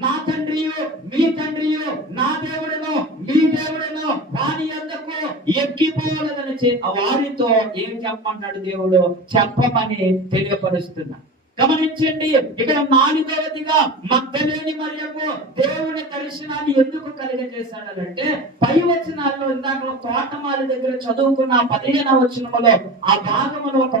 నా తండ్రియు మీ తండ్రియు, నా దేవుడును మీ దేవుడును వారి యొద్దకు ఎక్కిపోలేదని వారితో ఏం చెప్పమన్నాడు దేవుడు? చెప్పమని తెలియపరుస్తున్నా. గమనించండి, ఇక్కడ 4వదిగా మగ్దలేని మరియకు దేవుని దర్శనాన్ని ఎందుకు కలిగజేశాడంటే, పై వచనాల్లో ఇందాక తోటమాలి దగ్గర చదువుకున్న 15వ వచనంలో ఆ భాగంలో ఒక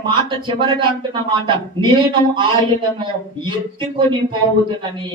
మాట చివరగా అంటున్న మాట, నేను ఆయనను ఎత్తుకొని పోవుదునని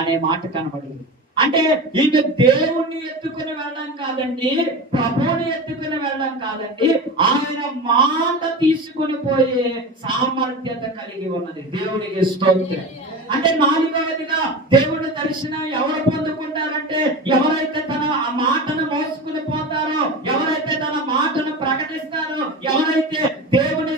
అనే మాట కనబడింది. అంటే ఈయన దేవుణ్ణి ఎత్తుకుని వెళ్ళడం కాదండి, ప్రభువుని ఎత్తుకుని వెళ్ళడం కాదండి, ఆయన మాట తీసుకుని పోయే సామర్థ్యత కలిగి ఉన్నది. దేవునికి స్తోత్రం. అంటే 4వదిగా దేవుడి దర్శనం ఎవరు పొందుకుంటారంటే, ఎవరైతే తన ఆ మాటను మోసుకుని పోతారో, ఎవరైతే తన మాటను ప్రకటిస్తారో, ఎవరైతే దేవుని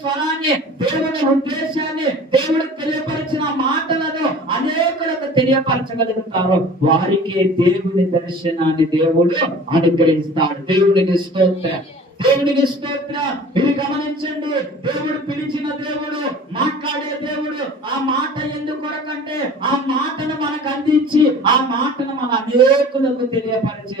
స్వరాన్ని, దేవుని ఉద్దేశాన్ని, దేవుడికి తెలియపరిచిన మాటలను అనేకులకు తెలియపరచగలుగుతారో వారికి దేవుని దర్శనాన్ని దేవుడు అనుగ్రహిస్తాడు. దేవునికి స్తోత్రం. దేవునికి స్తోత్రం. ఇది గమనించండి, దేవుడు పిలిచిన దేవుడు, మాట్లాడే దేవుడు. ఆ మాట ఎందుకొరకంటే ఆ మాటను మనకు అందించి ఆ మాటను మన అనేకులకు తెలియపరిచే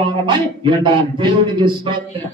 వారమై ఉండాలి. దేవునికి స్తోత్రం.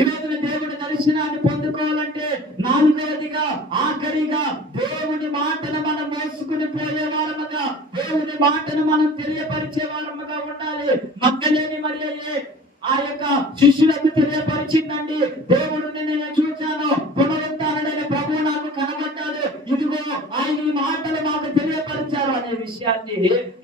ఈ రోజున దేవుడి దర్శనాన్ని పొందుకోవాలంటే 4వదిగా ఆఖరిగా దేవుని మాటను మనం మోసుకుని పోయే వారముగా, దేవుని మాటను మనం తెలియపరిచే వారముగా ఉండాలి. మగ్దలేని మరియే ఆ యొక్క శిష్యులకు తెలియపరిచిందండి, దేవుడిని నేను చూశాను, పునరుత్థానుడైన ప్రభువు నాకు కనబడ్డాడు, ఇదిగో ఆయన ఈ మాటలు మాకు తెలియపరిచారు అనే విషయాన్ని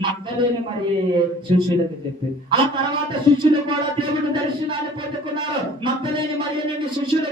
మగ్దలేని మరి శిష్యులకు చెప్పింది. ఆ తర్వాత శిష్యులు కూడా దేవుడి దర్శనాన్ని పొందుకున్నారు. మగ్దలేని మరి నుండి శిష్యుల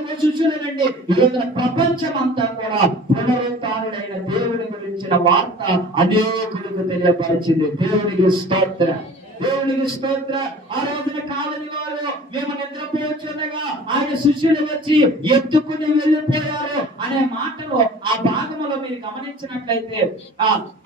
నుండి ఈరోజు ప్రపంచం అంతా కూడా పునరుత్థానుడైన దేవుడి గురించిన వార్త అనేకులకు తెలియపరిచింది. దేవునికి స్తోత్రం. దేవునికి స్తోత్రం. ఆ రోజున కావలి వారు మేము నిద్రపోవచ్చుండగా ఆయన శిష్యులు వచ్చి ఎత్తుకుని వెళ్ళిపోయారు అనే మాటలో ఆ భాగంలో మీరు గమనించినట్లయితే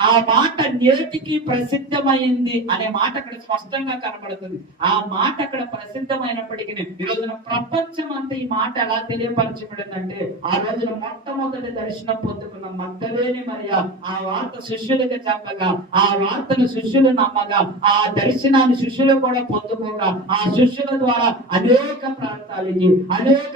ఆ మాట నేటికి ప్రసిద్ధమైంది అనే మాట అక్కడ స్పష్టంగా కనబడుతుంది. ఆ మాట అక్కడ ప్రసిద్ధమైనప్పటికీ ఈ రోజున ప్రపంచం అంతా ఈ మాట ఎలా తెలియపరచబడిందంటే, ఆ రోజున మొట్టమొదటి దర్శనం పొందుకున్న మగ్దలేని మరియ ఆ వార్త శిష్యులకు చెప్పగా, ఆ వార్తను శిష్యులు నమ్మగా, ఆ దర్శనాన్ని శిష్యులు కూడా పొందుకోగా, ఆ శిష్యుల ద్వారా అనేక ప్రాంతాలకి, అనేక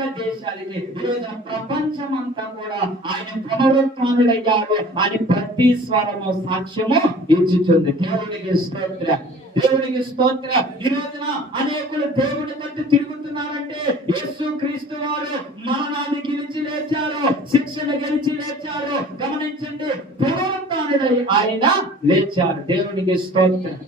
దేశాలకి, ఈరోజు ప్రపంచం అంతా కూడా ఆయన పునరుత్థానుడయ్యాడు అని ప్రతి స్వరము సాక్ష్యము ఇచ్చుచుంది. దేవునికి స్తోత్రం. దేవునికి స్తోత్రం. ఈ రోజున అనేకులు దేవుని తట్టు తిరుగుతున్నారంటే, యేసు క్రీస్తు వారు మరణాన్ని గెలిచి లేచారు, శిక్షను గెలిచి లేచారు. గమనించండి, పునరుత్థానుడై ఆయన లేచారు. దేవునికి స్తోత్రం.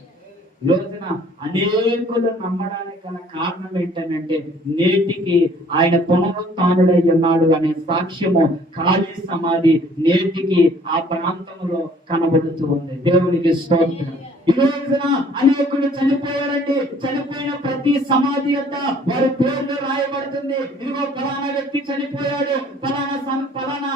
రోజున అనేకులు నమ్మడానికి గల కారణం ఏంటంటే, నేటికి ఆయన పునరుత్థానుడై ఉన్నాడు అనే సాక్ష్యము ఖాళీ సమాధి నేటికి ఆ ప్రాంతంలో కనబడుతూ ఉంది. దేవునికి స్తోత్రం. ఈ రోజున అనేకులు చనిపోయారండి, చనిపోయిన ప్రతి సమాధి యొక్క వారి పేర్లు రాయబడుతుంది. ఇదిగో ఫలానా వ్యక్తి చనిపోయాడు, ఫలానా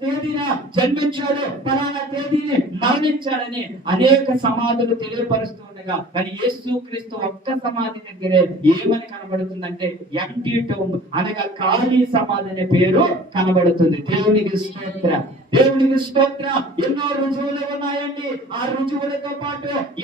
తేదీన జన్మించాడు, ఫలానా తేదీని మరణించాడని అనేక సమాధులు తెలియపరుస్తుండగా, కానీ యేసు క్రీస్తు ఒక్క సమాధి దగ్గరే ఏమని కనబడుతుందంటే ఎంటీ టోంబ్ అనగా ఖాళీ సమాధి అనే పేరు కనబడుతుంది. దేవునికి స్తోత్రం. దేవునికి స్తోత్రం. ఎన్నో రుజువులు ఉన్నాయండి. ఆ రుజువులతో పాటు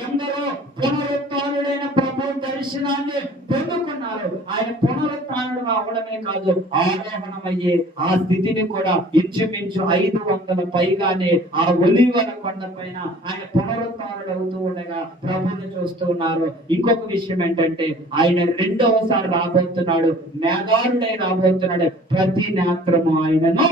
ఎందరో పునరుత్థానుడైన ప్రభు దర్శనాన్ని పొందుకున్నారు. ఆయన పునరుత్థానుడు అవడమే కాదు, ఆరోహణమయ్యే ఆ స్థితిని కూడా ఇంచుమించు 500 పైగానే ఆ ఒలీవల కొండ పైన ఆయన పునరుత్థానుడు అవుతూ ఉండగా ప్రభుని చూస్తూ ఉన్నారు. ఇంకొక విషయం ఏంటంటే, ఆయన రెండవసారి రాబోతున్నాడు, మేఘారుడై రాబోతున్నాడు. ప్రతి నేత్రము ఆయనను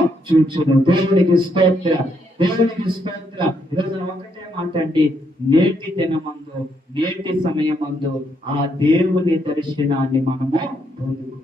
చూచును. దేవునికి స్తోత్రం. దేవునికి స్తోత్రం. ఈరోజు ఒకటే మాట అండి, నేటి దినమందు, నేటి సమయమందు ఆ దేవుని దర్శనాన్ని మనము పొందుకో.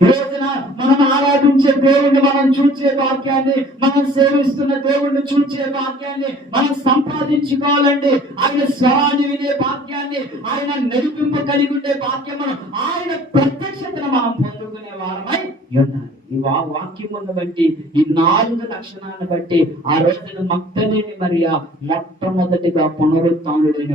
ఈ రోజున మనం ఆరాధించే దేవుణ్ణి, మనం చూచే భాగ్యాన్ని, మనం సేవిస్తున్న దేవుణ్ణి చూచే భాగ్యాన్ని మనం సంపాదించుకోవాలండి. ఆయన స్వరాన్ని వినే భాగ్యాన్ని, ఆయన నడిపింపు కలిగి ఉండే భాగ్యము, ఆయన ప్రత్యక్షతను మనం పొందుకునే వారమై ఉండాలి. ఈ వాక్యమును బట్టి, ఈ 4 లక్షణాలను బట్టి ఆ రోజున మగ్దలేని మరియ మొట్టమొదటిగా పునరుత్థానుడైన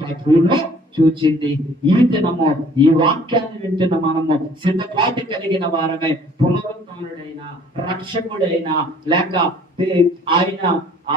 ప్రభువును చూచింది. ఈ దినము ఈ వాక్యాన్ని వింటున్న మనము సిద్ధపాటు కలిగిన వారమే పునరుద్ధరణుడైన రక్షకుడైన లేక ఆయన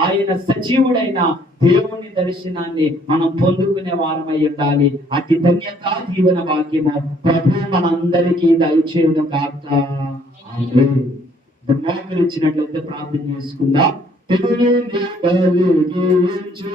ఆయన సజీవుడైన దేవుని దర్శనాన్ని మనం పొందుకునే వారమై ఉండాలి. అతి ధన్యత జీవన వాక్యము ప్రభు మనందరికీ దయచేయును గాక. మోకరించినట్లయితే ప్రార్థన చేసుకుందాం. తెలుగుని కలిగించు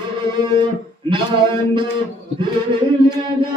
నన్ను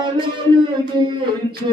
వెలిగించు,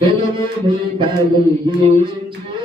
తెలుగుని కలిగించు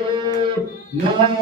నన్ను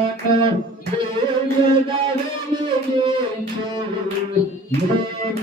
వెలిగించు,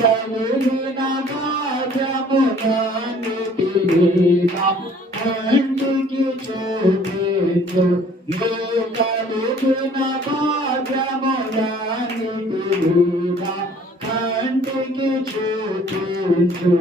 కలిగిన భాగ్యములన్నిటినీ కంటికి చూపించు, కలిగిన భాగ్యములన్నిటినీ కంటికి చూపించు.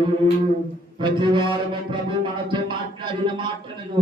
ప్రతి వారము ప్రభు మనతో మాట్లాడిన మాటలను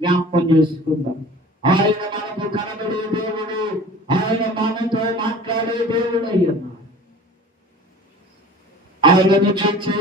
జ్ఞాపకం చేసుకుందాం. ఆయన మనకు కనబడే దేవుడు, ఆయన మనతో మాట్లాడే దేవుడు అయ్యన్నా. ఆయనను చూచి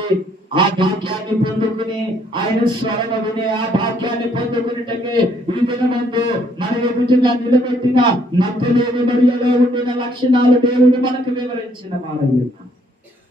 ఆ భాగ్యాన్ని పొందుకుని ఆయన స్వరము వినే ఆ భాగ్యాన్ని పొందుకునేటకే ఈ దినమందు మన ఎదుటిగా నిలబెట్టిన మధ్యలేని మరియలో ఉండిన లక్షణాలు దేవుడు మనకు వివరించిన వారయ్యన్నా.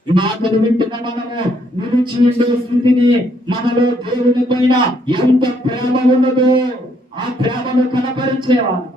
ఈ మాటలు వింటున్న మనము నిలిచి ఉండే స్థితిని, మనలో దేవుని పైన ఎంత ప్రేమ ఉన్నదో ఆ ప్రేమను కనపరిచేవారు,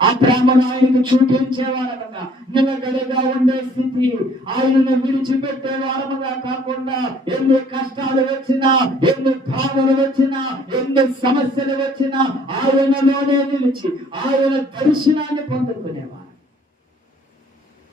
ఆ ప్రేమను ఆయనకు చూపించేవారనగా నిలకడగా ఉండే స్థితి, ఆయనను విడిచిపెట్టే వారముగా కాకుండా ఎన్ని కష్టాలు వచ్చినా, ఎన్ని బాధలు వచ్చినా, ఎన్ని సమస్యలు వచ్చినా ఆయనలోనే నిలిచి ఆయన దర్శనాన్ని పొందుకునేవారు.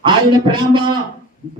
ఆయన ప్రేమ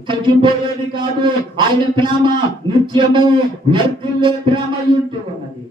తగ్గిపోయేది కాదు, ఆయన ప్రేమ నిత్యము వర్ధిల్లే ప్రేమ ఇంటూ ఉన్నది.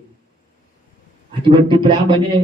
అటువంటి ప్రేమనే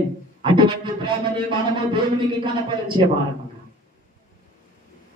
మనము దేవునికి కనపరిచే వారముగా,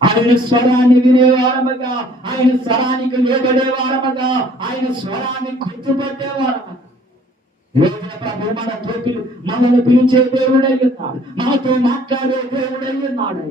ఆయన స్వరాన్ని వినే వారముగా, ఆయన స్వరానికి లోబడే వారముగా, ఆయన స్వరాన్ని గుర్తుపట్టే వారముగా. ఈరోజున ప్రభు మనల్ని పిలిచే దేవుడై ఉన్నాడు, మనతో మాట్లాడే దేవుడై ఉన్నాడు.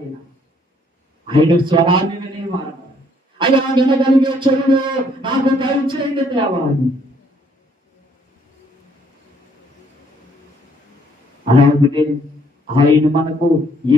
ఆయన స్వరాన్ని వినేవారు. అయ్యా వినగలిగే చెవులు నాకు దయచేయండి దేవాన్ని. అలాగే ఆయన మనకు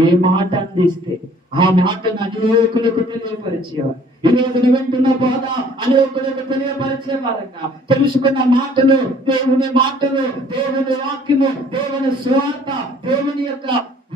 ఏ మాట అందిస్తే ఆ మాటను అనేకులకు తెలియపరిచేవారు. ఈ రోజున వింటున్న బోధ అనేకులకు తెలియపరిచేవారంగా, తెలుసుకున్న మాటలు, దేవుని మాటలు, దేవుని వాక్యము, దేవుని స్వార్థ, దేవుని యొక్క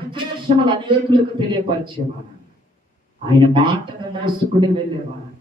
ఉద్దేశములు అనేకులకు తెలియపరిచేవారు. ఆయన మాటను మోసుకుని వెళ్ళేవారు.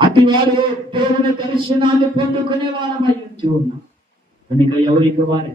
అటు వారు దేవుని దర్శనాన్ని పొందుకునే వారమై ఉన్నాం కనుక ఎవరికి వారే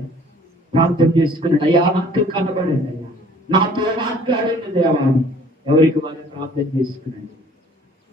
ప్రార్థన చేసుకున్నాడు. అయ్యా నాకు కనబడండి, అయ్యా నాతో మాట్లాడండి దేవాన్ని ఎవరికి వారే ప్రార్థన చేసుకున్నాడు.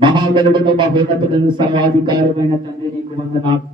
మహాగణుడును మహోన్నతులను సర్వాధికారమైన తండ్రి నీకు వందనాలు.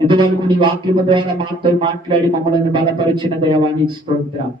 ఇంతవరకు నీ వాక్యము ద్వారా మాతో మాట్లాడి మమ్మల్ని బలపరిచిన దేవానికి స్తోత్రం.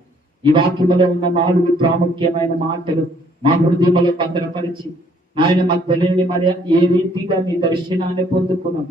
ఈ వాక్యములో ఉన్న 4 ప్రాముఖ్యమైన మాటలు మా హృదయములో భద్రపరిచి ఆయన మధ్యలేని మరి ఏ రీతిగా నీ దర్శనాన్ని పొందుకున్నాం.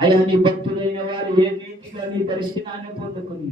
అయ్యా నీ భక్తులైన వారు ఏ రీతిగా నీ దర్శనాన్ని పొందుకుని,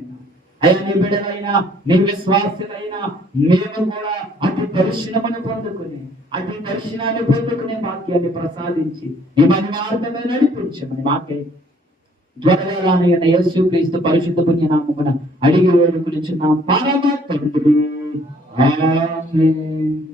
అయ్యా నీ బిడ్డలైనా నీ విశ్వాసులైనా మేము కూడా అతి దర్శనమును పొందుకుని, అతి దర్శనాన్ని పొందుకునే వాక్యాన్ని ప్రసాదించి నీ మహిమార్థమే నడిపించమని మాకే త్వరగా రానయ్యన్న యేసుక్రీస్తు పరిశుద్ధ పుణ్యనామమున అడిగి వేడుకొనుచున్నాం పరమ తండ్రి. ఆమేన్.